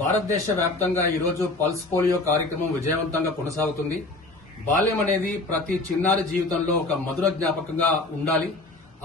భారతదేశ వ్యాప్తంగా ఈరోజు పల్స్ పోలియో కార్యక్రమం విజయవంతంగా కొనసాగుతుంది. బాల్యం అనేది ప్రతి చిన్నారి జీవితంలో ఒక మధుర జ్ఞాపకంగా ఉండాలి.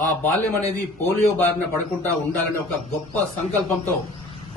ఆ బాల్యం అనేది పోలియో బారిన పడకుండా ఉండాలనే ఒక గొప్ప సంకల్పంతో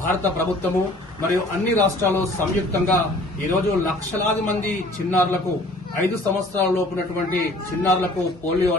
భారత ప్రభుత్వము మరియు అన్ని రాష్ట్రాలు సంయుక్తంగా ఈరోజు లక్షలాది మంది చిన్నారులకు 5 సంవత్సరాల లోపునటువంటి చిన్నారులకు పోలియో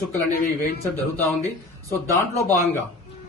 చుక్కలు అనేవి వేయించడం జరుగుతా ఉంది. సో దాంట్లో భాగంగా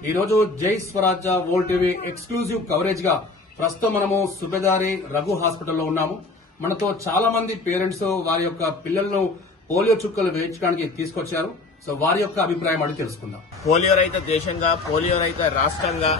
ఈరోజు జై స్వరాజ్య వరల్డ్ టీవీ ఎక్స్క్లూజివ్ కవరేజ్ గా ప్రస్తుతం మనము సుబేదారి రఘు హాస్పిటల్లో ఉన్నాము. మనతో చాలా మంది పేరెంట్స్ వారి యొక్క పిల్లలను పోలియో చుక్కలు వేయించడానికి తీసుకొచ్చారు. సో వారి యొక్క అభిప్రాయం అడిగి తెలుసుకుందాం. పోలియో రహిత దేశంగా, పోలియో రహిత రాష్ట్రంగా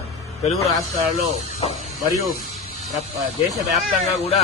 తెలుగు రాష్ట్రాలలో మరియు దేశవ్యాప్తంగా కూడా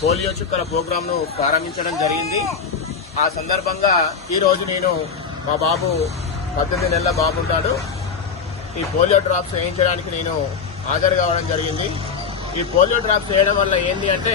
పోలియో చుక్కల ప్రోగ్రామ్ ను ప్రారంభించడం జరిగింది. ఆ సందర్భంగా ఈ రోజు నేను మా బాబు 18 నెలల బాబు ఉంటాడు. ఈ పోలియో డ్రాప్స్ వేయించడానికి నేను హాజరు కావడం జరిగింది. ఈ పోలియో డ్రాప్స్ వేయడం వల్ల ఏంటి అంటే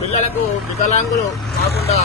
పిల్లలకు వికలాంగులు కాకుండా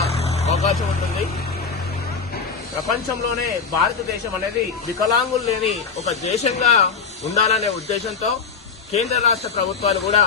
అవకాశం ఉంటుంది. ప్రపంచంలోనే భారతదేశం అనేది వికలాంగులు లేని ఒక దేశంగా ఉండాలనే ఉద్దేశంతో కేంద్ర రాష్ట్ర ప్రభుత్వాలు కూడా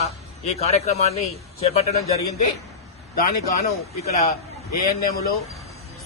ఈ కార్యక్రమాన్ని చేపట్టడం జరిగింది. దానికి గాను ఇక్కడ ఏఎన్ఎంలు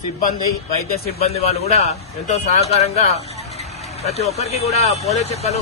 సిబ్బంది, వైద్య సిబ్బంది వాళ్ళు కూడా ఎంతో సహకారంగా ప్రతి ఒక్కరికి కూడా పోలియో చుక్కలు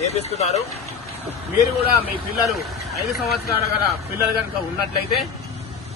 వేపిస్తున్నారు. మీరు కూడా మీ పిల్లలు 5 సంవత్సరాల గల పిల్లలు కనుక ఉన్నట్లయితే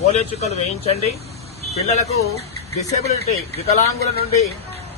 పోలియో చుక్కలు వేయించండి. పిల్లలకు డిసేబిలిటీ, వికలాంగుల నుండి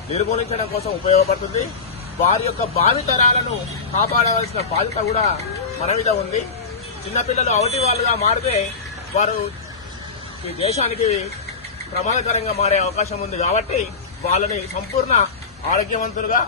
నిర్మూలించడం కోసం ఉపయోగపడుతుంది. వారి యొక్క భావితరాలను కాపాడవలసిన బాధ్యత కూడా మన మీద ఉంది. చిన్నపిల్లలు అవటి వాళ్ళుగా మారితే వారు ఈ దేశానికి ప్రమాదకరంగా మారే అవకాశం ఉంది. కాబట్టి వాళ్ళని సంపూర్ణ ఆరోగ్యవంతులుగా,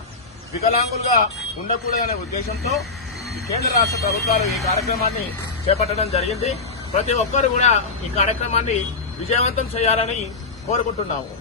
వికలాంగులుగా ఉండకూడదనే ఉద్దేశంతో కేంద్ర రాష్ట్ర ప్రభుత్వాలు ఈ కార్యక్రమాన్ని చేపట్టడం జరిగింది. ప్రతి ఒక్కరు కూడా ఈ కార్యక్రమాన్ని విజయవంతం చేయాలని కోరుకుంటున్నాము.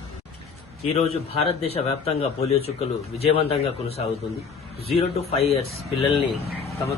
ఈరోజు భారతదేశ వ్యాప్తంగా పోలియో చుక్కలు విజయవంతంగా కొనసాగుతుంది. 0 to 5 years పిల్లల్ని తమ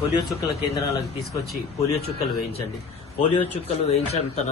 పోలియో చుక్కల కేంద్రాలకు తీసుకొచ్చి పోలియో చుక్కలు వేయించండి. పోలియో చుక్కలు వేయించడం తన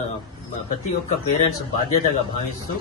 ప్రతి ఒక్క పేరెంట్స్ బాధ్యతగా భావిస్తూ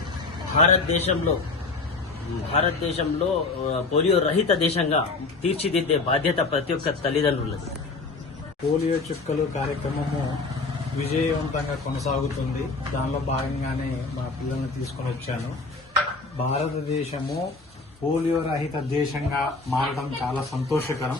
భారతదేశంలో పోలియో రహిత దేశంగా తీర్చిదిద్దే బాధ్యత ప్రతి ఒక్క తల్లిదండ్రులది. పోలియో చుక్కలు కార్యక్రమము విజయవంతంగా కొనసాగుతుంది. దానిలో భాగంగానే మా పిల్లల్ని తీసుకొని వచ్చాను. భారతదేశము పోలియో రహిత దేశంగా మారడం చాలా సంతోషకరం.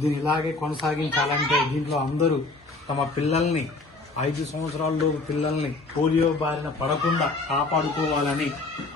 దీన్ని ఇలాగే కొనసాగించాలంటే దీంట్లో అందరూ తమ పిల్లల్ని 5 సంవత్సరాలలోపు పిల్లల్ని పోలియో బారిన పడకుండా కాపాడుకోవాలని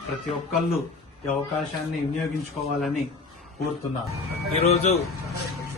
ప్రతి ఒక్కళ్ళు ఈ అవకాశాన్ని వినియోగించుకోవాలని కోరుతున్నారు. ఈరోజు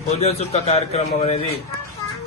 పోలియో చుక్క కార్యక్రమం అనేది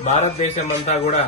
భారతదేశం అంతా కూడా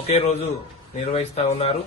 ఒకే రోజు నిర్వహిస్తా ఉన్నారు.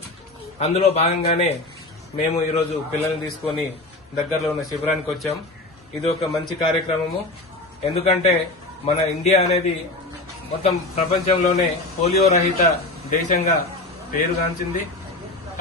అందులో భాగంగానే మేము ఈరోజు పిల్లల్ని తీసుకుని దగ్గరలో ఉన్న శిబిరానికి వచ్చాం. ఇది ఒక మంచి కార్యక్రమము. ఎందుకంటే మన ఇండియా అనేది మొత్తం ప్రపంచంలోనే పోలియో రహిత దేశంగా పేరుగాంచింది.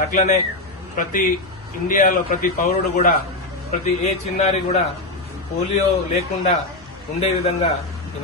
అట్లనే ఇండియాలో ప్రతి పౌరుడు కూడా, ప్రతి ఏ చిన్నారి కూడా పోలియో లేకుండా ఉండే విధంగా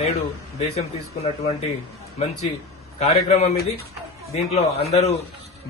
నేడు దేశం తీసుకున్నటువంటి మంచి కార్యక్రమం ఇది. దీంట్లో అందరూ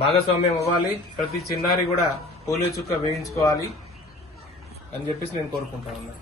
భాగస్వామ్యం అవ్వాలి. ప్రతి చిన్నారి కూడా పోలియో చుక్క వేయించుకోవాలి అని చెప్పేసి నేను కోరుకుంటా ఉన్నాను.